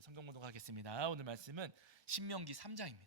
우리 성경 공독하겠습니다. 오늘 말씀은 신명기 3장입니다.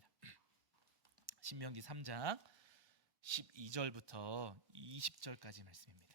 신명기 3장 12절부터 20절까지 말씀입니다.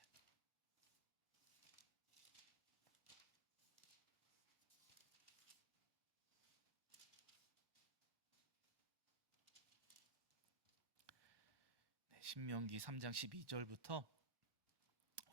신명기 3장 12절부터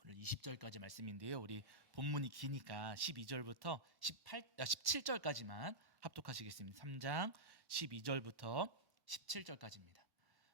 오늘 20절까지 말씀인데요. 우리 본문이 기니까 12절부터 17절까지만 합독하시겠습니다. 3장 12절부터 17절까지입니다.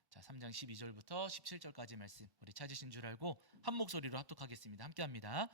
자, 3장 12절부터 17절까지 말씀 우리 찾으신 줄 알고 한 목소리로 합독하겠습니다. 함께합니다.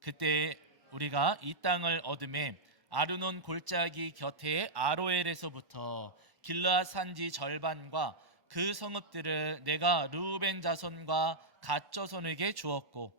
그때 우리가 이 땅을 얻음에 아르논 골짜기 곁에 아로엘에서부터 길르앗 산지 절반과 그 성읍들을 내가 르우벤 자손과 갓 자손에게 주었고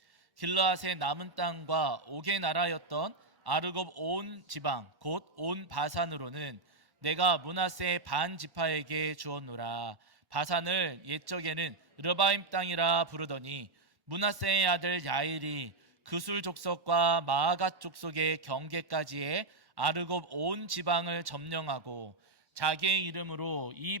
길르앗의 남은 땅과 옥의 나라였던 아르곱 온 지방 곧 온 바산으로는 내가 므낫세 반 지파에게 주었노라. 바산을 옛적에는 르바임 땅이라 부르더니 므낫세의 아들 야일이 그술 족속과 마아갓 족속의 경계까지의 아르곱 온 지방을 점령하고 자기의 이름으로 이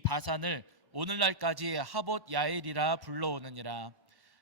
바산을 오늘날까지 하봇 야일이라 불러오느니라.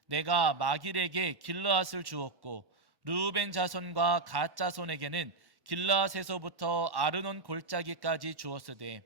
내가 마길에게 길르앗을 주었고 르우벤 자손과 갓 자손에게는 길르앗에서부터 아르논 골짜기까지 주었으되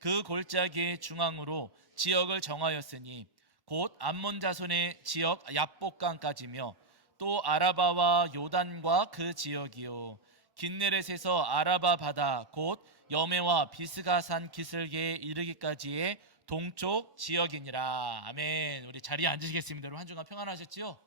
그 골짜기의 중앙으로 지역을 정하였으니 곧 암몬 자손의 지역 야복강까지며 또 아라바와 요단과 그 지역이요 긴네렛에서 아라바 바다 곧 여메와 비스가산 기슭에 이르기까지의 동쪽 지역이니라. 아멘. 우리 자리에 앉으시겠습니다. 여러분 한 주간 평안하셨지요?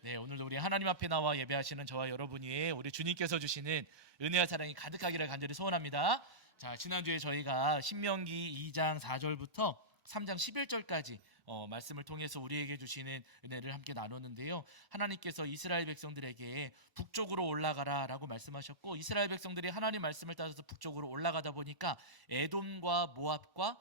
네, 오늘도 우리 하나님 앞에 나와 예배하시는 저와 여러분이 우리 주님께서 주시는 은혜와 사랑이 가득하기를 간절히 소원합니다. 자, 지난주에 저희가 신명기 2장 4절부터 3장 11절까지 말씀을 통해서 우리에게 주시는 은혜를 함께 나눴는데요. 하나님께서 이스라엘 백성들에게 북쪽으로 올라가라 라고 말씀하셨고 이스라엘 백성들이 하나님 말씀을 따라서 북쪽으로 올라가다 보니까 에돔과 모압과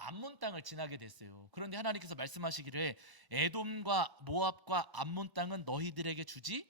암몬 땅을 지나게 됐어요. 그런데 하나님께서 말씀하시기를 에돔과 모압과 암몬 땅은 너희들에게 주지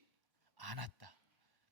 않았다.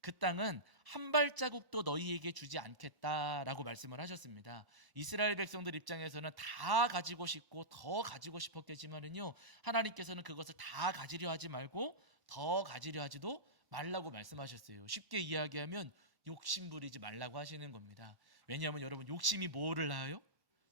그 땅은 한 발자국도 너희에게 주지 않겠다라고 말씀을 하셨습니다. 이스라엘 백성들 입장에서는 다 가지고 싶고 더 가지고 싶었겠지만은요, 하나님께서는 그것을 다 가지려 하지 말고 더 가지려 하지도 말라고 말씀하셨어요. 쉽게 이야기하면 욕심 부리지 말라고 하시는 겁니다. 왜냐하면 여러분 욕심이 뭐를 낳아요?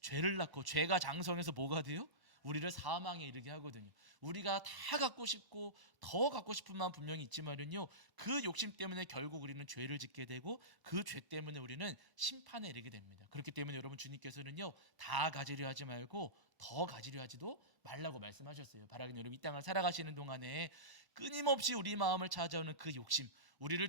죄를 낳고 죄가 장성해서 뭐가 돼요? 우리를 사망에 이르게 하거든요. 우리가 다 갖고 싶고 더 갖고 싶은 마음 분명히 있지만은요, 그 욕심 때문에 결국 우리는 죄를 짓게 되고 그 죄 때문에 우리는 심판에 이르게 됩니다. 그렇기 때문에 여러분 주님께서는요, 다 가지려 하지 말고 더 가지려 하지도 말라고 말씀하셨어요. 바라긴 여러분 이 땅을 살아가시는 동안에 끊임없이 우리 마음을 찾아오는 그 욕심, 우리를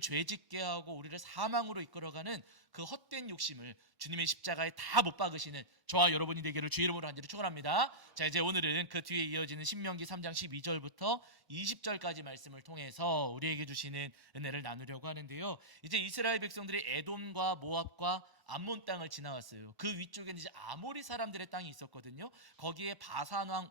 죄짓게 하고 우리를 사망으로 이끌어가는 그 헛된 욕심을 주님의 십자가에 다 못 박으시는 저와 여러분이 되기를 주 이름으로 간절히 축원합니다. 자, 이제 오늘은 그 뒤에 이어지는 신명기 3장 12절부터 20절까지 말씀을 통해서 우리에게 주시는 은혜를 나누려고 하는데요. 이제 이스라엘 백성들이 에돔과 모압과 암몬 땅을 지나왔어요. 그 위쪽에는 이제 아모리 사람들의 땅이 있었거든요. 거기에 바산 왕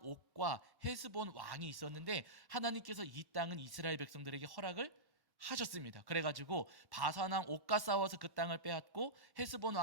옥과 헤스본 왕이 있었는데 하나님께서 이 땅은 이스라엘 백성들에게 허락을 하셨습니다. 그래가지고 바산왕 옥과 싸워서 그 땅을 빼앗고 헤스본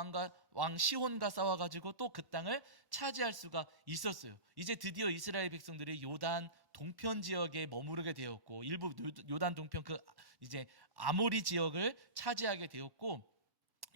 왕 시혼과 싸워가지고 또 그 땅을 차지할 수가 있었어요. 이제 드디어 이스라엘 백성들이 요단 동편 지역에 머무르게 되었고 일부 요단 동편 그 이제 아모리 지역을 차지하게 되었고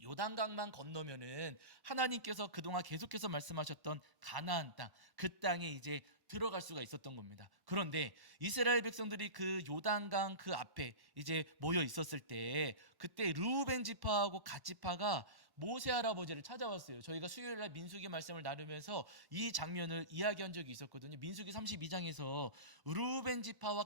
요단강만 건너면은 하나님께서 그동안 계속해서 말씀하셨던 가나안 땅, 그 땅에 이제 들어갈 수가 있었던 겁니다. 그런데 이스라엘 백성들이 그 요단강 그 앞에 이제 모여 있었을 때 그때 르우벤 지파하고 갓 지파가 모세 할아버지를 찾아왔어요. 저희가 수요일날 민수기 말씀을 나누면서 이 장면을 이야기한 적이 있었거든요. 민수기 32장에서 르우벤 지파와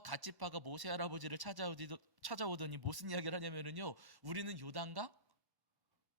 갓 지파가 모세 할아버지를 찾아오더니 무슨 이야기를 하냐면은요, 우리는 요단강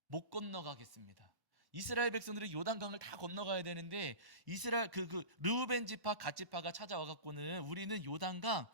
못 건너가겠습니다. 이스라엘 백성들이 요단강을 다 건너가야 되는데 이스라엘 그 르우벤 지파 갓 지파가 찾아와 갖고는 우리는 요단강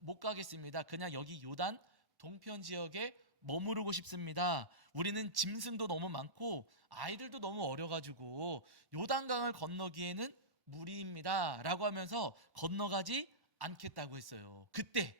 못 가겠습니다. 그냥 여기 요단 동편 지역에 머무르고 싶습니다. 우리는 짐승도 너무 많고 아이들도 너무 어려가지고 요단강을 건너기에는 무리입니다 라고 하면서 건너가지 않겠다고 했어요. 그때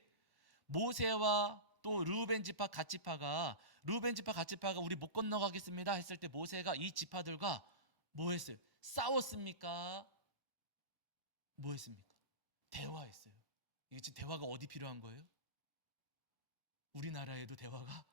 모세와 또 르우벤 지파 갓 지파가 루벤 지파 갓 지파가 우리 못 건너가겠습니다 했을 때 모세가 이 지파들과 뭐 했어요? 싸웠습니까? 뭐 했습니까? 대화했어요. 이게 지금 대화가 어디 필요한 거예요? 우리나라에도 대화가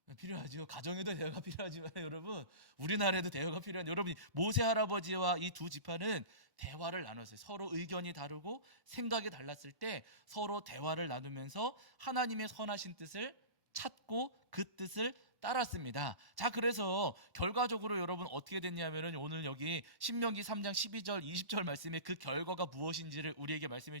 필요하죠. 가정에도 대화가 필요하지만 여러분, 우리나라에도 대화가 필요한, 여러분, 모세 할아버지와 이 두 지파는 대화를 나눴어요. 서로 의견이 다르고 생각이 달랐을 때 서로 대화를 나누면서 하나님의 선하신 뜻을 찾고 그 뜻을 따랐습니다. 자, 그래서 결과적으로 여러분 어떻게 됐냐면은 오늘 여기 신명기 3장 12절 20절 말씀에 그 결과가 무엇인지를 우리에게 말씀해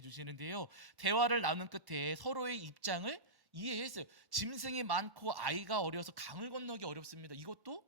주시는데요. 대화를 나눈 끝에 서로의 입장을 이해했어요. 짐승이 많고 아이가 어려서 강을 건너기 어렵습니다. 이것도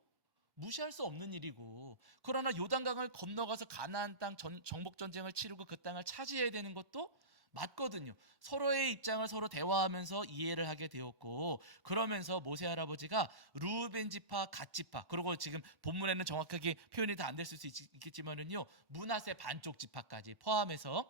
무시할 수 없는 일이고, 그러나 요단강을 건너가서 가나안 땅 정복 전쟁을 치르고 그 땅을 차지해야 되는 것도 맞거든요. 서로의 입장을 서로 대화하면서 이해를 하게 되었고, 그러면서 모세 할아버지가 루벤 지파, 갓 지파, 그리고 지금 본문에는 정확하게 표현이 다 안 될 수도 있겠지만은요, 므낫세 반쪽 지파까지 포함해서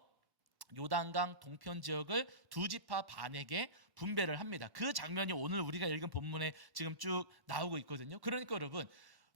요단강 동편 지역을 두 지파 반에게 분배를 합니다. 그 장면이 오늘 우리가 읽은 본문에 지금 쭉 나오고 있거든요. 그러니까 여러분,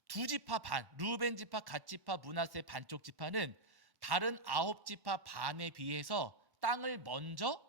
두 지파 반, 루벤 지파, 갓 지파, 므낫세 반쪽 지파는 다른 9지파 반에 비해서 땅을 먼저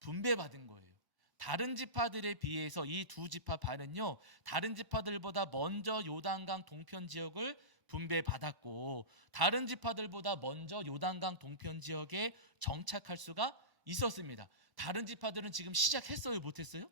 분배받은 거예요. 다른 지파들에 비해서 이 두 지파 반은요, 다른 지파들보다 먼저 요단강 동편 지역을 분배받았고, 다른 지파들보다 먼저 요단강 동편 지역에 정착할 수가 있었습니다. 다른 지파들은 지금 시작했어요, 못했어요?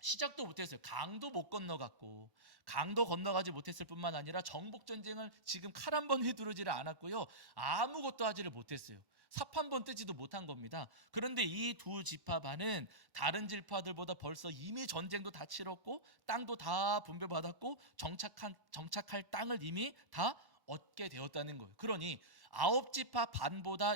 시작도 못했어요. 강도 못 건너갔고, 강도 건너가지 못했을 뿐만 아니라 정복 전쟁을 지금 칼 한 번 휘두르지를 않았고요, 아무것도 하지를 못했어요. 삽 한 번 뜨지도 못한 겁니다. 그런데 이 두 지파반은 다른 지파들보다 벌써 이미 전쟁도 다 치렀고 땅도 다 분배받았고 정착할 땅을 이미 다 얻게 되었다는 거예요. 그러니 9지파 반보다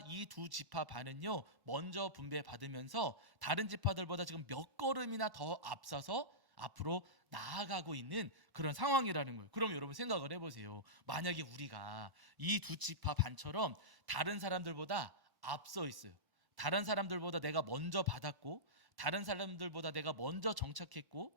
이 두 지파 반은요, 먼저 분배받으면서 다른 지파들보다 지금 몇 걸음이나 더 앞서서 앞으로 나아가고 있는 그런 상황이라는 거예요. 그럼 여러분 생각을 해보세요. 만약에 우리가 이 두 지파 반처럼 다른 사람들보다 앞서 있어요. 다른 사람들보다 내가 먼저 받았고, 다른 사람들보다 내가 먼저 정착했고,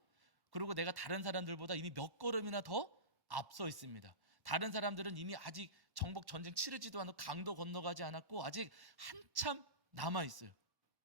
그리고 내가 다른 사람들보다 이미 몇 걸음이나 더 앞서 있습니다. 다른 사람들은 이미 아직 정복 전쟁 치르지도 않고 강도 건너가지 않았고 아직 한참 남아 있어요.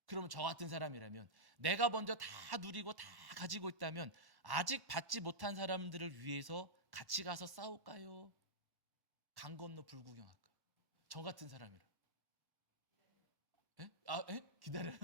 그러면 저 같은 사람이라면, 내가 먼저 다 누리고 다 가지고 있다면 아직 받지 못한 사람들을 위해서 같이 가서 싸울까요? 강 건너 불구경할까요? 저 같은 사람이라. 에? 기다려요.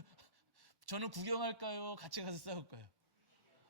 저는 구경할까요? 같이 가서 싸울까요?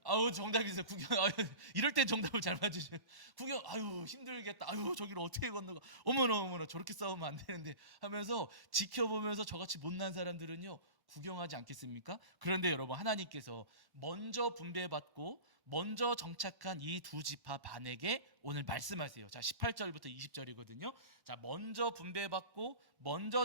아유, 정답이세요. 구경. 아유, 이럴 때 정답을 잘 맞으시면, 구경. 아유, 힘들겠다. 아유, 저기를 어떻게 건너가. 어머나 어머나, 저렇게 싸우면 안 되는데 하면서 지켜보면서 저같이 못난 사람들은요, 구경하지 않겠습니까? 그런데 여러분, 하나님께서 먼저 분배받고 먼저 정착한 이 두 지파 반에게 오늘 말씀하세요. 자, 18절부터 20절이거든요. 자, 먼저 분배받고 먼저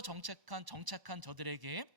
정착한 저들에게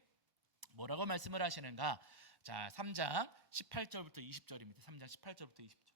뭐라고 말씀을 하시는가? 자, 3장 18절부터 20절입니다. 3장 18절부터 20절.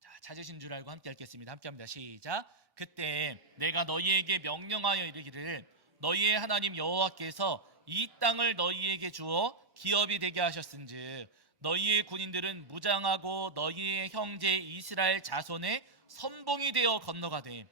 자, 찾으신 줄 알고 함께 읽겠습니다. 함께 합니다. 시작. 그때 내가 너희에게 명령하여 이르기를 너희의 하나님 여호와께서 이 땅을 너희에게 주어 기업이 되게 하셨은즉 너희의 군인들은 무장하고 너희의 형제 이스라엘 자손의 선봉이 되어 건너가되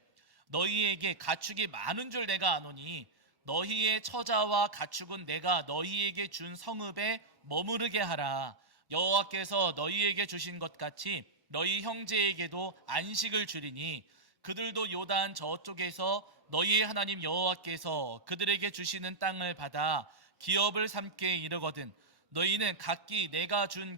너희에게 가축이 많은 줄 내가 아노니 너희의 처자와 가축은 내가 너희에게 준 성읍에 머무르게 하라. 여호와께서 너희에게 주신 것 같이 너희 형제에게도 안식을 주리니 그들도 요단 저쪽에서 너희의 하나님 여호와께서 그들에게 주시는 땅을 받아 기업을 삼게 이르거든 너희는 각기 내가 준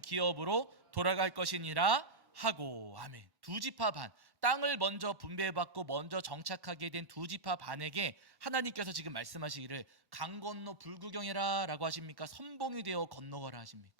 기업으로 돌아갈 것이니라 하고. 아멘. 두 지파 반, 땅을 먼저 분배받고 먼저 정착하게 된 두 지파 반에게 하나님께서 지금 말씀하시기를 강 건너 불구경해라 라고 하십니까? 선봉이 되어 건너가라 하십니까?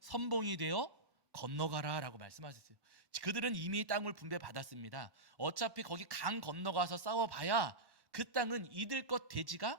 선봉이 되어 건너가라 라고 말씀하셨어요. 그들은 이미 땅을 분배받았습니다. 어차피 거기 강 건너가서 싸워봐야 그 땅은 이들 것 되지가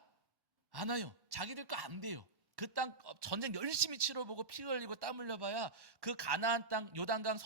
않아요. 자기들 거 안 돼요. 그 땅 전쟁 열심히 치러보고 피 흘리고 땀 흘려봐야 그 가나안 땅 요단강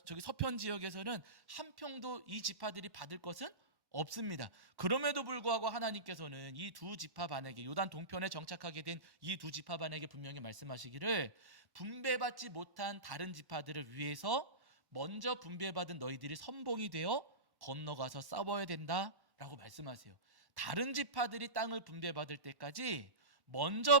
서편 지역에서는 한 평도 이 지파들이 받을 것은 없습니다. 그럼에도 불구하고 하나님께서는 이 두 지파반에게, 요단 동편에 정착하게 된 이 두 지파반에게 분명히 말씀하시기를, 분배받지 못한 다른 지파들을 위해서 먼저 분배받은 너희들이 선봉이 되어 건너가서 싸워야 된다라고 말씀하세요. 다른 지파들이 땅을 분배받을 때까지 먼저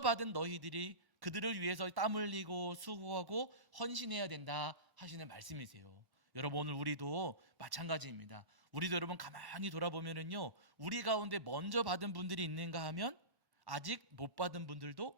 받은 너희들이 그들을 위해서 땀 흘리고 수고하고 헌신해야 된다 하시는 말씀이세요. 여러분, 오늘 우리도 마찬가지입니다. 우리도 여러분 가만히 돌아보면은요, 우리 가운데 먼저 받은 분들이 있는가 하면 아직 못 받은 분들도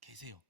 계세요.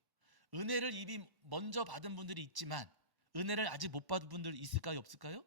은혜를 이미 먼저 받은 분들이 있지만 은혜를 아직 못 받은 분들 있을까요, 없을까요?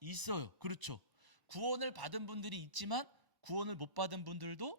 있어요. 그렇죠. 구원을 받은 분들이 있지만 구원을 못 받은 분들도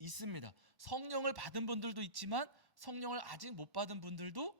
있습니다. 성령을 받은 분들도 있지만 성령을 아직 못 받은 분들도,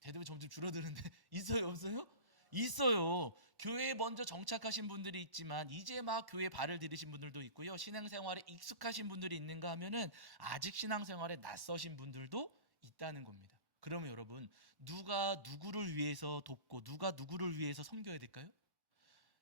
대답이 점점 줄어드는데 있어요, 없어요? 있어요. 교회에 먼저 정착하신 분들이 있지만 이제 막 교회 발을 들이신 분들도 있고요. 신앙생활에 익숙하신 분들이 있는가 하면은 아직 신앙생활에 낯서신 분들도 있다는 겁니다. 그러면 여러분, 누가 누구를 위해서 돕고 누가 누구를 위해서 섬겨야 될까요?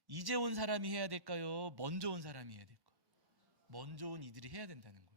이제 온 사람이 해야 될까요? 먼저 온 사람이 해야 될까요? 먼저 온 이들이 해야 된다는 거예요.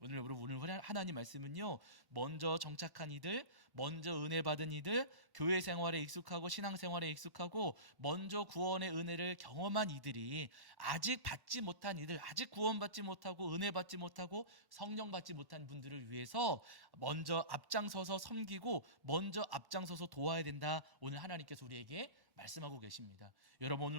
오늘 하나님 말씀은요, 먼저 정착한 이들, 먼저 은혜 받은 이들, 교회 생활에 익숙하고 신앙 생활에 익숙하고 먼저 구원의 은혜를 경험한 이들이 아직 받지 못한 이들, 아직 구원받지 못하고 은혜 받지 못하고 성령 받지 못한 분들을 위해서 먼저 앞장서서 섬기고 먼저 앞장서서 도와야 된다. 오늘 하나님께서 우리에게 말씀하고 계십니다. 여러분, 오늘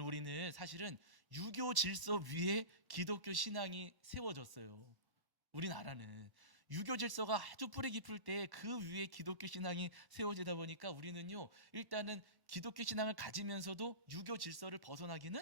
우리는 사실은 유교 질서 위에 기독교 신앙이 세워졌어요. 우리나라는 유교 질서가 아주 뿌리 깊을 때 그 위에 기독교 신앙이 세워지다 보니까 우리는요, 일단은 기독교 신앙을 가지면서도 유교 질서를 벗어나기는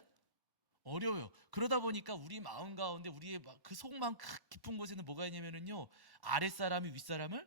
어려워요. 그러다 보니까 우리 마음 가운데 우리의 그 속마음 깊은 곳에는 뭐가 있냐면요, 아랫사람이 윗사람을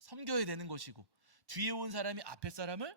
섬겨야 되는 것이고 뒤에 온 사람이 앞에 사람을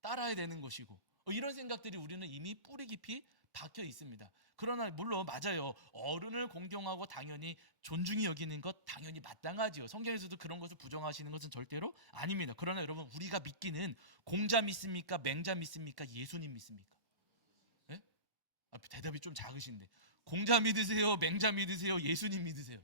따라야 되는 것이고, 이런 생각들이 우리는 이미 뿌리 깊이 박혀 있습니다. 그러나 물론 맞아요. 어른을 공경하고 당연히 존중히 여기는 것 당연히 마땅하지요. 성경에서도 그런 것을 부정하시는 것은 절대로 아닙니다. 그러나 여러분, 우리가 믿기는 공자 믿습니까? 맹자 믿습니까? 예수님 믿습니까? 예? 대답이 좀 작으신데, 공자 믿으세요? 맹자 믿으세요? 예수님 믿으세요?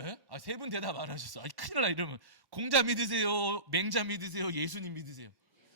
예? 세 분 대답 안 하셨어. 큰일 나. 이러면 공자 믿으세요? 맹자 믿으세요? 예수님 믿으세요?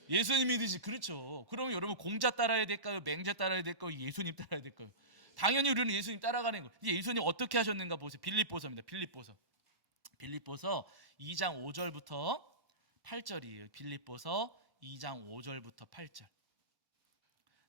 예수님 믿으시. 그렇죠. 그러면 여러분, 공자 따라야 될까요? 맹자 따라야 될까요? 예수님 따라야 될까요? 당연히 우리는 예수님 따라가는 거. 이제 예수님 어떻게 하셨는가 보세요. 빌립보서입니다. 빌립보서 2장 5절부터 8절이에요. 빌립보서 2장 5절부터 8절.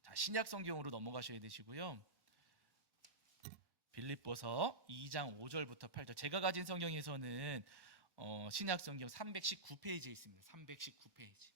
자, 신약 성경으로 넘어가셔야 되시고요. 빌립보서 2장 5절부터 8절. 제가 가진 성경에서는 신약 성경 319페이지에 있습니다. 319페이지.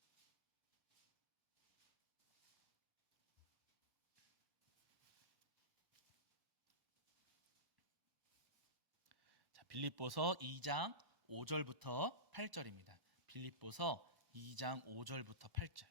빌립보서 2장 5절부터 8절입니다. 빌립보서 2장 5절부터 8절.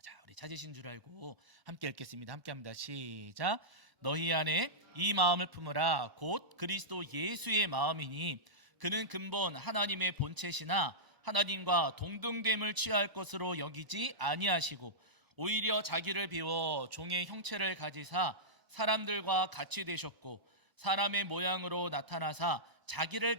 자, 우리 찾으신 줄 알고 함께 읽겠습니다. 함께 합니다. 시작. 너희 안에 이 마음을 품으라. 곧 그리스도 예수의 마음이니 그는 근본 하나님의 본체시나 하나님과 동등됨을 취할 것으로 여기지 아니하시고 오히려 자기를 비워 종의 형체를 가지사 사람들과 같이 되셨고 사람의 모양으로 나타나사 자기를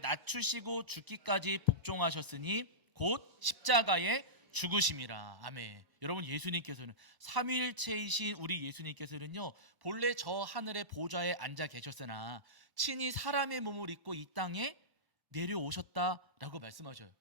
낮추시고 죽기까지 복종하셨으니 곧 십자가에 죽으심이라. 아멘. 여러분, 예수님께서는 삼위일체이신 우리 예수님께서는요, 본래 저 하늘의 보좌에 앉아 계셨으나 친히 사람의 몸을 입고 이 땅에 내려오셨다라고 말씀하셔요.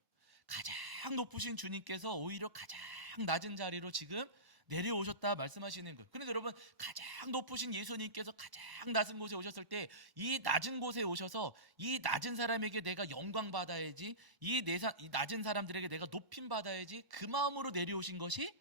가장 높으신 주님께서 오히려 가장 낮은 자리로 지금 내려오셨다 말씀하시는 거예요. 그런데 여러분, 가장 높으신 예수님께서 가장 낮은 곳에 오셨을 때 이 낮은 곳에 오셔서 이 낮은 사람에게 내가 영광 받아야지, 이 낮은 사람들에게 내가 높임 받아야지, 그 마음으로 내려오신 것이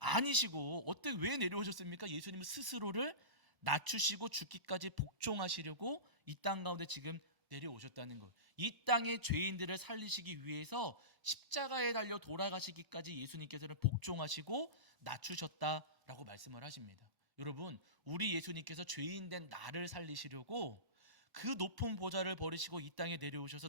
아니시고, 왜 내려오셨습니까? 예수님은 스스로를 낮추시고 죽기까지 복종하시려고 이 땅 가운데 지금 내려오셨다는 것. 이 땅의 죄인들을 살리시기 위해서 십자가에 달려 돌아가시기까지 예수님께서는 복종하시고 낮추셨다라고 말씀을 하십니다. 여러분, 우리 예수님께서 죄인된 나를 살리시려고 그 높은 보좌를 버리시고 이 땅에 내려오셔서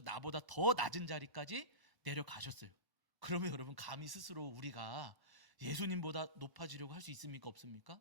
나보다 더 낮은 자리까지 내려가셨어요. 그러면 여러분 감히 스스로 우리가 예수님보다 높아지려고 할 수 있습니까? 없습니까?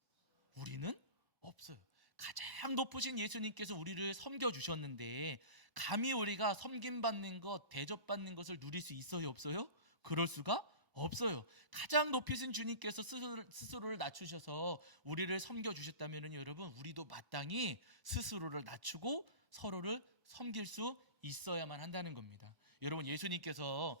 우리는 없어요. 가장 높으신 예수님께서 우리를 섬겨주셨는데 감히 우리가 섬김받는 것, 대접받는 것을 누릴 수 있어요? 없어요? 그럴 수가 없어요. 가장 높이신 주님께서 스스로를 낮추셔서 우리를 섬겨주셨다면 여러분, 우리도 마땅히 스스로를 낮추고 서로를 섬길 수 있어야만 한다는 겁니다. 여러분, 예수님께서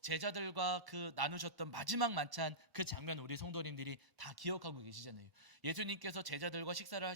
제자들과 그 나누셨던 마지막 만찬 그 장면 우리 성도님들이 다 기억하고 계시잖아요. 예수님께서 제자들과 식사를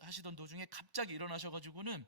하시던 도중에 갑자기 일어나셔가지고는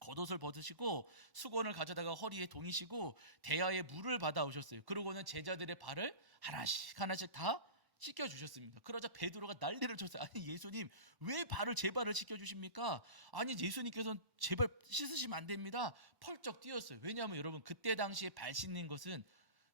겉옷을 벗으시고 수건을 가져다가 허리에 동이시고 대야에 물을 받아오셨어요. 그러고는 제자들의 발을 하나씩 하나씩 다 씻겨주셨습니다. 그러자 베드로가 난리를 쳤어요. 아니 예수님, 왜 발을 제 발을 씻겨주십니까? 아니 예수님께서는 제발 씻으시면 안 됩니다. 펄쩍 뛰었어요. 왜냐하면 여러분, 그때 당시에 발 씻는 것은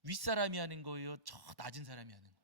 윗사람이 하는 거예요, 저 낮은 사람이 하는 거예요?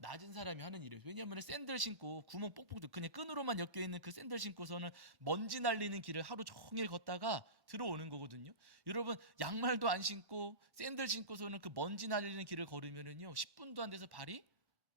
낮은 사람이 하는 일이에요. 왜냐하면 샌들 신고 구멍 뽕뽕 그냥 끈으로만 엮여 있는 그 샌들 신고서는 먼지 날리는 길을 하루 종일 걷다가 들어오는 거거든요. 여러분, 양말도 안 신고 샌들 신고서는 그 먼지 날리는 길을 걸으면은요 10분도 안 돼서 발이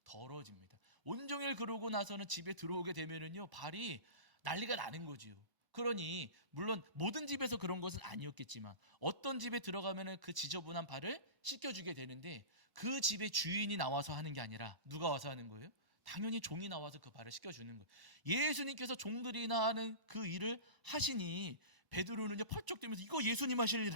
더러워집니다. 온종일 그러고 나서는 집에 들어오게 되면은요 발이 난리가 나는 거지요. 그러니 물론 모든 집에서 그런 것은 아니었겠지만 어떤 집에 들어가면은 그 지저분한 발을 씻겨주게 되는데 그 집의 주인이 나와서 하는 게 아니라 누가 와서 하는 거예요? 당연히 종이 나와서 그 발을 씻겨주는 거예요. 예수님께서 종들이나 하는 그 일을 하시니 베드로는요 펄쩍 뛰면서 이거 예수님 하실 일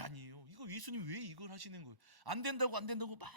아니에요. 이거 예수님 왜 이걸 하시는 거예요? 안 된다고 안 된다고 막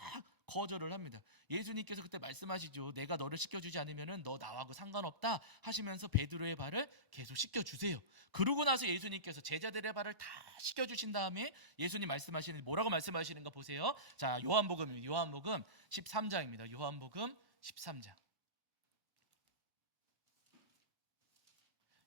거절을 합니다. 예수님께서 그때 말씀하시죠. 내가 너를 씻겨주지 않으면 너 나하고 상관없다 하시면서 베드로의 발을 계속 씻겨주세요. 그러고 나서 예수님께서 제자들의 발을 다 씻겨주신 다음에 예수님 말씀하시는 뭐라고 말씀하시는가 보세요. 자, 요한복음 13장입니다. 요한복음 13장.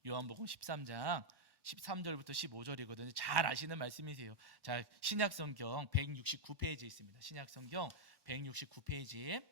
요한복음 13장 13절부터 15절이거든요. 잘 아시는 말씀이세요. 자, 신약성경 169페이지에 있습니다. 신약성경 169페이지에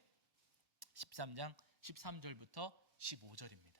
13장 13절부터 15절입니다.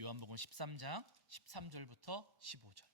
요한복음 13장 13절부터 15절.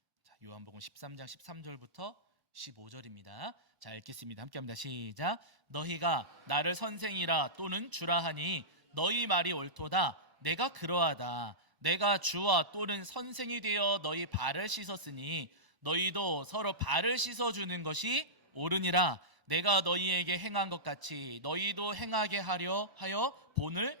자, 요한복음 13장 13절부터 15절입니다. 자, 읽겠습니다. 함께합니다. 시작. 너희가 나를 선생이라 또는 주라 하니 너희 말이 옳도다. 내가 그러하다. 내가 주와 또는 선생이 되어 너희 발을 씻었으니 너희도 서로 발을 씻어주는 것이 옳으니라. 내가 너희에게 행한 것 같이 너희도 행하게 하려 하여 본을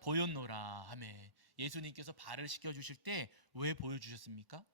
보였노라. 아멘. 예수님께서 발을 씻겨주실 때 왜 보여주셨습니까?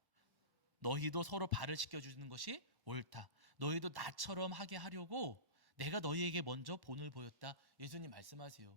너희도 서로 발을 씻겨주는 것이 옳다. 너희도 나처럼 하게 하려고 내가 너희에게 먼저 본을 보였다. 예수님 말씀하세요.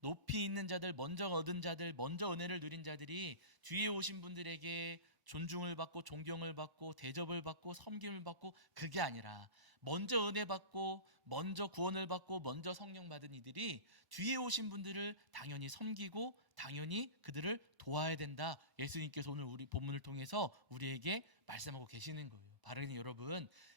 높이 있는 자들, 먼저 얻은 자들, 먼저 은혜를 누린 자들이 뒤에 오신 분들에게 존중을 받고 존경을 받고 대접을 받고 섬김을 받고 그게 아니라 먼저 은혜 받고 먼저 구원을 받고 먼저 성령 받은 이들이 뒤에 오신 분들을 당연히 섬기고 당연히 그들을 도와야 된다. 예수님께서 오늘 우리 본문을 통해서 우리에게 말씀하고 계시는 거예요. 바르니 여러분,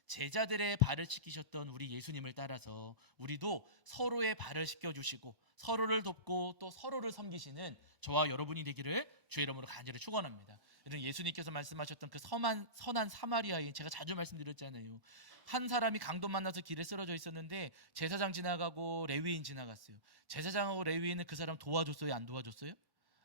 제자들의 발을 씻기셨던 우리 예수님을 따라서 우리도 서로의 발을 씻겨주시고 서로를 돕고 또 서로를 섬기시는 저와 여러분이 되기를 주의 이름으로 간절히 축원합니다. 예수님께서 말씀하셨던 그 선한 사마리아인, 제가 자주 말씀드렸잖아요. 한 사람이 강도 만나서 길에 쓰러져 있었는데 제사장 지나가고 레위인 지나갔어요. 제사장하고 레위인은 그 사람 도와줬어요? 안 도와줬어요?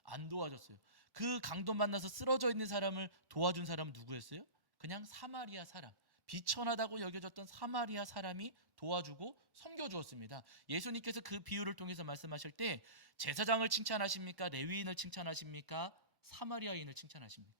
안 도와줬어요. 그 강도 만나서 쓰러져 있는 사람을 도와준 사람은 누구였어요? 그냥 사마리아 사람, 비천하다고 여겨졌던 사마리아 사람이 도와주고 섬겨주었습니다. 예수님께서 그 비유를 통해서 말씀하실 때 제사장을 칭찬하십니까? 레위인을 칭찬하십니까? 사마리아인을 칭찬하십니까?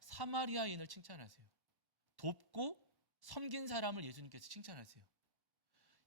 사마리아인을 칭찬하세요. 돕고 섬긴 사람을 예수님께서 칭찬하세요.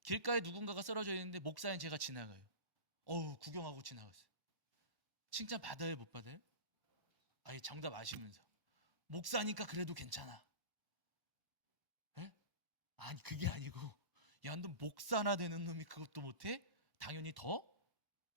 길가에 누군가가 쓰러져 있는데 목사인 제가 지나가요. 구경하고 지나갔어요. 칭찬 받아요, 못 받아요? 아예 정답 아시면서 목사니까 그래도 괜찮아. 에? 아니 그게 아니고, 야, 너 목사나 되는 놈이 그것도 못해? 당연히 더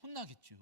혼나겠죠.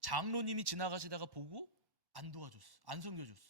장로님이 지나가시다가 보고 안 도와줬어, 안 섬겨줬어.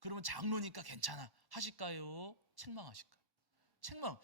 그러면 장로니까 괜찮아 하실까요? 책망하실까요? 책망.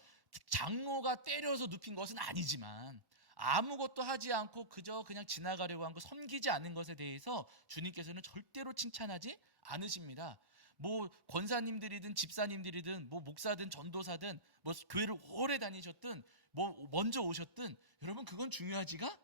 장로가 때려서 눕힌 것은 아니지만 아무것도 하지 않고 그저 그냥 지나가려고 한 거, 섬기지 않는 것에 대해서 주님께서는 절대로 칭찬하지 않으십니다. 뭐 권사님들이든 집사님들이든 뭐 목사든 전도사든 뭐 교회를 오래 다니셨든 뭐 먼저 오셨든 여러분 그건 중요하지가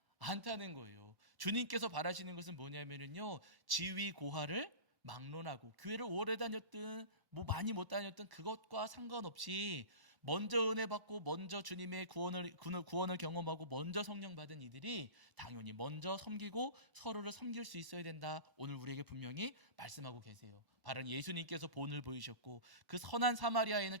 않다는 거예요. 주님께서 바라시는 것은 뭐냐면은요, 지위 고하를 막론하고 교회를 오래 다녔든 뭐 많이 못 다녔든 그것과 상관없이 먼저 은혜 받고 먼저 주님의 구원을 경험하고 먼저 성령 받은 이들이 당연히 먼저 섬기고 서로를 섬길 수 있어야 된다. 오늘 우리에게 분명히 말씀하고 계세요. 바로 예수님께서 본을 보이셨고 그 선한 사마리아인을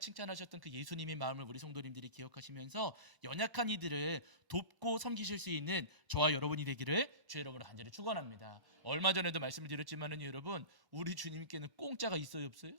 칭찬하셨던 그 예수님의 마음을 우리 성도님들이 기억하시면서 연약한 이들을 돕고 섬기실 수 있는 저와 여러분이 되기를 주의 이름으로 간절히 축원합니다. 얼마 전에도 말씀을 드렸지만은 여러분, 우리 주님께는 공짜가 있어요, 없어요?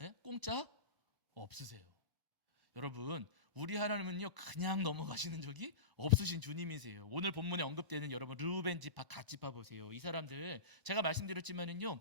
네? 공짜 없으세요. 여러분, 우리 하나님은요 그냥 넘어가시는 적이 없으신 주님이세요. 오늘 본문에 언급되는 여러분 르우벤 지파, 갓 지파 보세요. 이 사람들 제가 말씀드렸지만은요,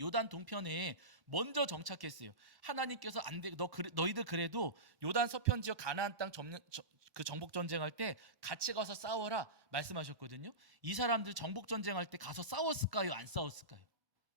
요단 동편에 먼저 정착했어요. 하나님께서 안 돼, 너희들 그래도 요단 서편 지역 가나안 땅 그 정복 전쟁할 때 같이 가서 싸워라 말씀하셨거든요. 이 사람들 정복 전쟁할 때 가서 싸웠을까요? 안 싸웠을까요?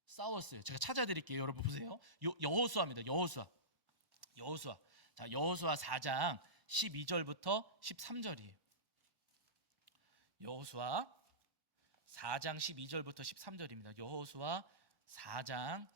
싸웠어요. 제가 찾아드릴게요. 여러분 보세요. 여호수아입니다. 여호수아. 자, 여호수아 4장 12절부터 13절이에요. 여호수아 4장 12절부터 13절입니다. 여호수아 4장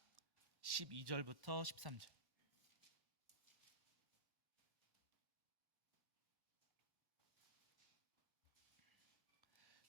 12절부터 13절.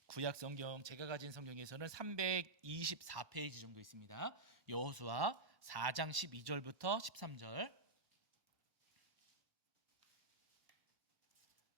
구약 성경 제가 가진 성경에서는 324페이지 정도 있습니다. 여호수아 4장 12절부터 13절.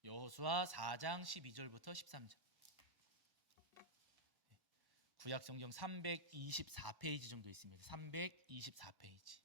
여호수아 4장 12절부터 13절. 구약 성경 324페이지 정도 있습니다. 324페이지.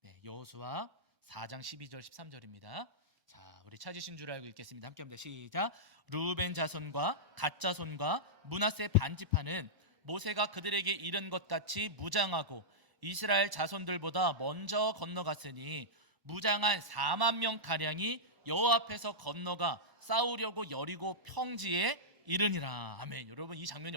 네, 여호수아 4장 12절 13절입니다. 자, 우리 찾으신 줄 알고 읽겠습니다. 함께 합니다. 시작. 르우벤 자손과 갓 자손과 므낫세 반지파는 모세가 그들에게 이른 것 같이 무장하고 이스라엘 자손들보다 먼저 건너갔으니 무장한 4만 명 가량이 여호와 앞에서 건너가 싸우려고 여리고 평지에 이르니라. 아멘. 여러분, 이 장면이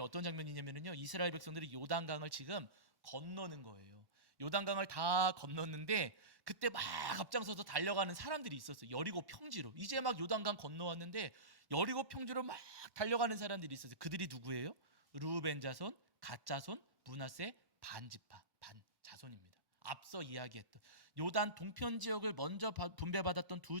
어떤 장면이냐면요, 이스라엘 백성들이 요단강을 지금 건너는 거예요. 요단강을 다 건넜는데 그때 막 앞장서서 달려가는 사람들이 있었어요. 여리고 평지로. 이제 막 요단강 건너왔는데 여리고 평지로 막 달려가는 사람들이 있었어요. 그들이 누구예요? 르우벤 자손, 갓 자손, 므낫세 반지파, 반 자손입니다. 앞서 이야기했던 요단 동편 지역을 먼저 분배받았던 두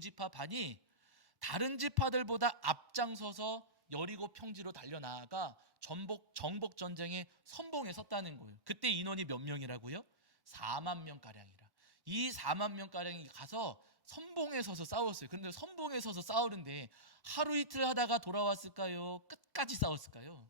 지파 반이 다른 지파들보다 앞장서서 여리고 평지로 달려나가 정복 전쟁에 선봉에 섰다는 거예요. 그때 인원이 몇 명이라고요? 4만 명 가량이라. 이 4만 명 가량이 가서 선봉에 서서 싸웠어요. 그런데 선봉에 서서 싸우는데 하루 이틀 하다가 돌아왔을까요? 끝까지 싸웠을까요?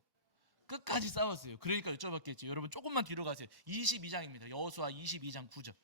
끝까지 싸웠어요. 그러니까 여쭤봤겠죠. 여러분 조금만 뒤로 가세요. 22장입니다. 여호수아 22장 9절.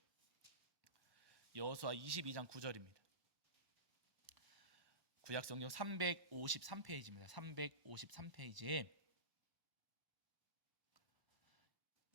여호수아 22장 9절입니다. 구약 성경 353페이지입니다. 353페이지에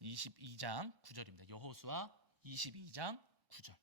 22장 9절입니다. 여호수아 22장 9절.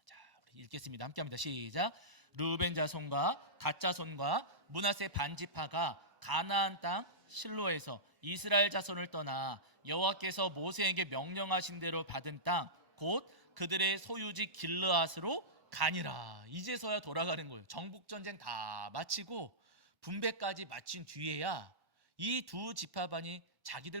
자, 우리 읽겠습니다. 함께합니다. 시작. 르우벤 자손과 갓 자손과 므낫세 반지파가 가나안 땅 실로에서 이스라엘 자손을 떠나 여호와께서 모세에게 명령하신 대로 받은 땅 곧 그들의 소유지 길르앗으로 가니라. 이제서야 돌아가는 거예요. 정복 전쟁 다 마치고 분배까지 마친 뒤에야 이 두 지파반이 자기들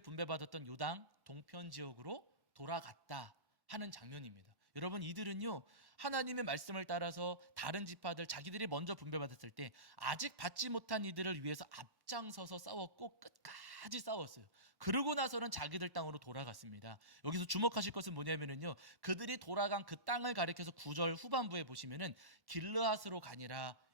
분배받았던 요단 동편 지역으로 돌아갔다 하는 장면입니다. 여러분, 이들은요 하나님의 말씀을 따라서 다른 지파들 자기들이 먼저 분배받았을 때 아직 받지 못한 이들을 위해서 앞장서서 싸웠고 끝까지 싸웠어요. 그러고 나서는 자기들 땅으로 돌아갔습니다. 여기서 주목하실 것은 뭐냐면요, 그들이 돌아간 그 땅을 가리켜서 9절 후반부에 보시면은 길르앗으로 가니라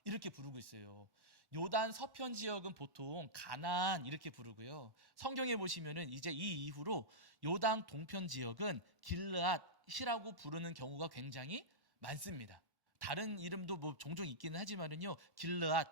이렇게 부르고 있어요. 요단 서편 지역은 보통 가나안 이렇게 부르고요. 성경에 보시면은 이제 이 이후로 요단 동편 지역은 길르앗이라고 부르는 경우가 굉장히 많습니다. 다른 이름도 뭐 종종 있기는 하지만은요, 길르앗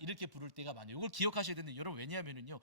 이렇게 부를 때가 많아요. 이걸 기억하셔야 되는데, 여러분 왜냐하면은요,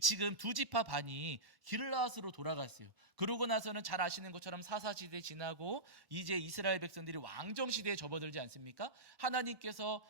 지금 두 지파 반이 길르앗으로 돌아갔어요. 그러고 나서는 잘 아시는 것처럼 사사시대 지나고 이제 이스라엘 백성들이 왕정시대에 접어들지 않습니까? 하나님께서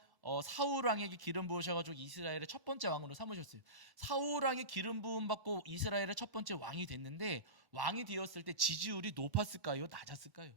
사울 왕에게 기름 부으셔가지고 이스라엘의 첫 번째 왕으로 삼으셨어요. 사울 왕의 기름 부음 받고 이스라엘의 첫 번째 왕이 됐는데, 왕이 되었을 때 지지율이 높았을까요? 낮았을까요?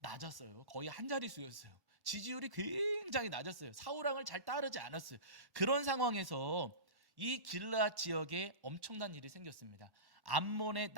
낮았어요. 거의 한 자릿수였어요. 지지율이 굉장히 낮았어요. 사울 왕을 잘 따르지 않았어요. 그런 상황에서 이 길르앗 지역에 엄청난 일이 생겼습니다. 암몬의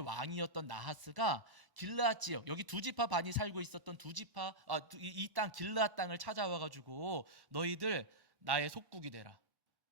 왕이었던 나하스가 길르앗 지역, 여기 두 지파 반이 살고 있었던 이 땅 길르앗 땅을 찾아와 가지고 너희들 나의 속국이 되라.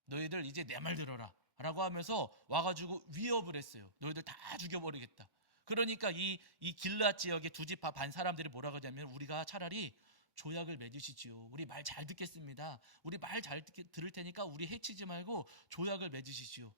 너희들 이제 내 말 들어라. 라고 하면서 와가지고 위협을 했어요. 너희들 다 죽여버리겠다. 그러니까 이 길르앗 지역의 두 지파 반 사람들이 뭐라고 하냐면, 우리가 차라리 조약을 맺으시지요. 우리 말 잘 듣겠습니다. 우리 말 잘 들을 테니까 우리 해치지 말고 조약을 맺으시지요.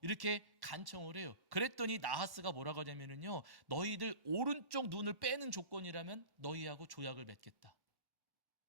이렇게 간청을 해요. 그랬더니 나하스가 뭐라고 하냐면요, 너희들 오른쪽 눈을 빼는 조건이라면 너희하고 조약을 맺겠다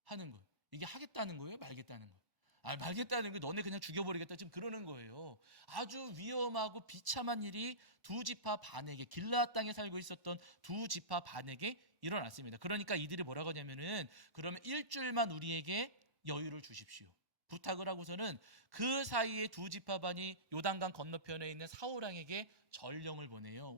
하는 거예요. 이게 하겠다는 거예요, 말겠다는 거예요? 말겠다는 게 너네 그냥 죽여버리겠다 지금 그러는 거예요. 아주 위험하고 비참한 일이 두 지파 반에게, 길르앗 땅에 살고 있었던 두 지파 반에게 일어났습니다. 그러니까 이들이 뭐라고 하냐면은, 그러면 일주일만 우리에게 여유를 주십시오. 부탁을 하고서는 그 사이에 두 지파 반이 요단강 건너편에 있는 사울 왕에게 전령을 보내요.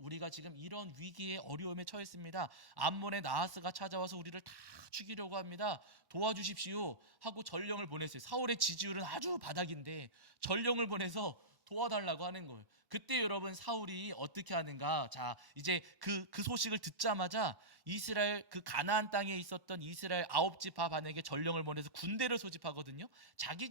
우리가 지금 이런 위기에 어려움에 처했습니다. 암몬의 나하스가 찾아와서 우리를 다 죽이려고 합니다. 도와주십시오 하고 전령을 보냈어요. 사울의 지지율은 아주 바닥인데 전령을 보내서 도와달라고 하는 거예요. 그때 여러분 사울이 어떻게 하는가? 자, 이제 그 소식을 듣자마자 이스라엘, 그 가나안 땅에 있었던 이스라엘 9지파 반에게 전령을 보내서 군대를 소집하거든요. 자기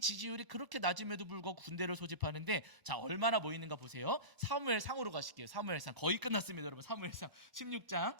지지율이 그렇게 낮음에도 불구하고 군대를 소집하는데, 자, 얼마나 모이는가 보세요. 사무엘상으로 가실게요. 사무엘상 거의 끝났습니다, 여러분. 사무엘상 12장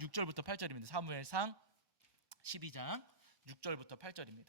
6절부터 8절입니다. 사무엘상 12장 6절부터 8절입니다.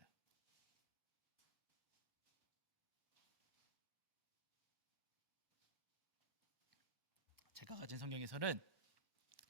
제가 가진 성경에서는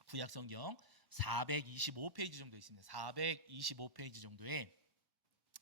구약 성경 425페이지 정도 있습니다. 425페이지 정도에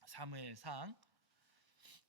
사무엘상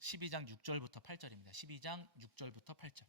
12장 6절부터 8절입니다. 12장 6절부터 8절.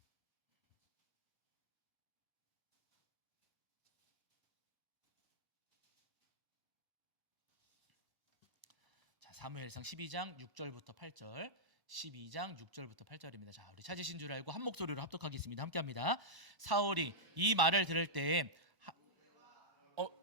자, 사무엘상 12장 6절부터 8절. 12장 6절부터 8절입니다. 자, 우리 찾으신 줄 알고 한 목소리로 합독하겠습니다. 함께 합니다. 사울이 이 말을 들을 때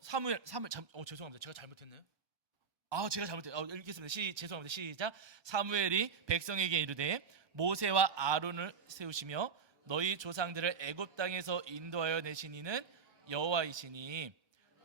사무엘 죄송합니다. 제가 잘못했나요? 제가 잘못했어요. 읽겠습니다. 죄송합니다. 시작. 사무엘이 백성에게 이르되, 모세와 아론을 세우시며 너희 조상들을 애굽 땅에서 인도하여 내신 이는 여호와이시니,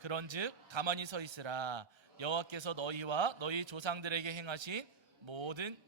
그런즉 가만히 서 있으라. 여호와께서 너희와 너희 조상들에게 행하신 모든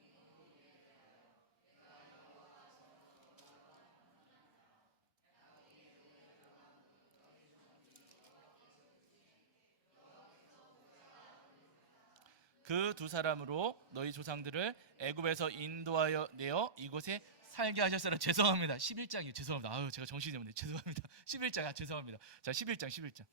그 두 사람으로 너희 조상들을 애굽에서 인도하여 내어 이곳에 살게 하셨으나. 죄송합니다. 11장이요. 죄송합니다. 제가 정신이 없네. 죄송합니다. 11장. 죄송합니다. 자, 11장.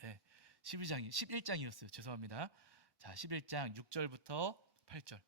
네. 11장이었어요. 죄송합니다. 자, 11장 6절부터 8절.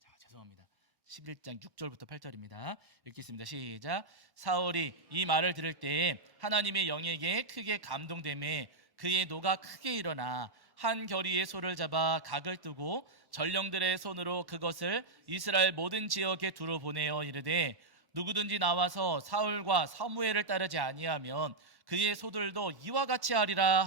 자, 죄송합니다. 11장 6절부터 8절입니다. 읽겠습니다. 시작. 사울이 이 말을 들을 때 하나님의 영에게 크게 감동되매 그의 노가 크게 일어나 한 겨리의 소를 잡아 각을 뜨고 전령들의 손으로 그것을 이스라엘 모든 지역에 두루 보내어 이르되, 누구든지 나와서 사울과 사무엘을 따르지 아니하면 그의 소들도 이와 같이 하리라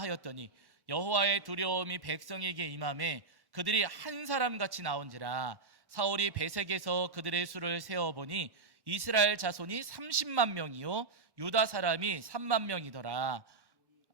하였더니, 여호와의 두려움이 백성에게 임하매 그들이 한 사람같이 나온지라. 사울이 베색에서 그들의 수를 세어보니 이스라엘 자손이 30만 명이요 유다 사람이 3만 명이더라.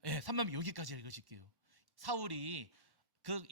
3만 명. 여기까지 읽으실게요. 사울이 그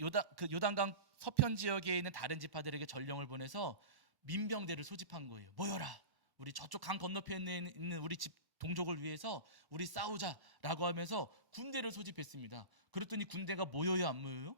요단강 서편 지역에 있는 다른 지파들에게 전령을 보내서 민병대를 소집한 거예요. 모여라. 우리 저쪽 강 건너편에 있는 우리 집 동족을 위해서 우리 싸우자라고 하면서 군대를 소집했습니다. 그랬더니 군대가 모여요, 안 모여요?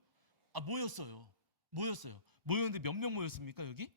모였어요. 모였는데 몇 명 모였습니까, 여기?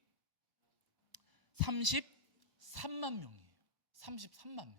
33만 명이에요. 33만 명.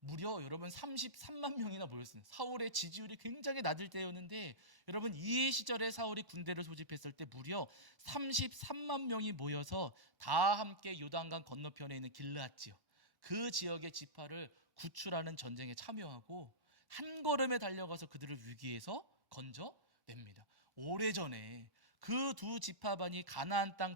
무려 여러분 33만 명이나 모였어요. 사울의 지지율이 굉장히 낮을 때였는데 여러분 이 시절에 사울이 군대를 소집했을 때 무려 33만 명이 모여서 다 함께 요단강 건너편에 있는 길르앗 지역, 그 지역의 지파를 구출하는 전쟁에 참여하고 한 걸음에 달려가서 그들을 위기에서 건져냅니다. 오래전에 그 두 지파반이 가나안 땅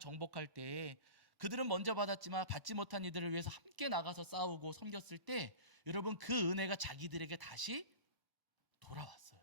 정복할 때 그들은 먼저 받았지만 받지 못한 이들을 위해서 함께 나가서 싸우고 섬겼을 때 여러분 그 은혜가 자기들에게 다시 돌아왔어요.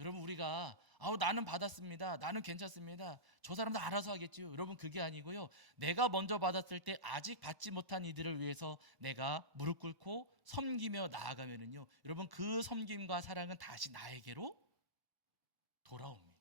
여러분 우리가 나는 받았습니다. 나는 괜찮습니다. 저 사람도 알아서 하겠지요. 여러분 그게 아니고요. 내가 먼저 받았을 때 아직 받지 못한 이들을 위해서 내가 무릎 꿇고 섬기며 나아가면은요. 여러분 그 섬김과 사랑은 다시 나에게로 돌아옵니다.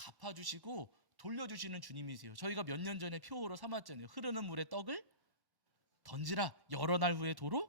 갚아주시고 돌려주시는 주님이세요. 저희가 몇 년 전에 표어로 삼았잖아요. 흐르는 물에 떡을 던지라. 여러 날 후에 도로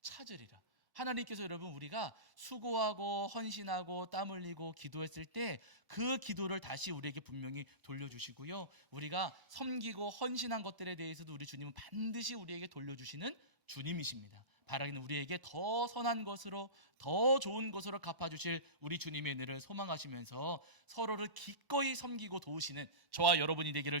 찾으리라. 하나님께서 여러분 우리가 수고하고 헌신하고 땀 흘리고 기도했을 때 그 기도를 다시 우리에게 분명히 돌려주시고요. 우리가 섬기고 헌신한 것들에 대해서도 우리 주님은 반드시 우리에게 돌려주시는 주님이십니다. 바라기는 우리에게 더 선한 것으로 더 좋은 것으로 갚아주실 우리 주님의 은혜를 소망하시면서 서로를 기꺼이 섬기고 도우시는 저와 여러분이 되기를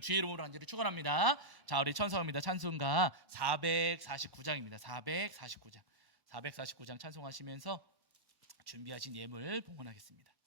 주의 이름으로 간절히 축원합니다. 자, 우리 천성합니다. 찬송가 449장입니다. 449장 찬송하시면서 준비하신 예물 봉헌하겠습니다.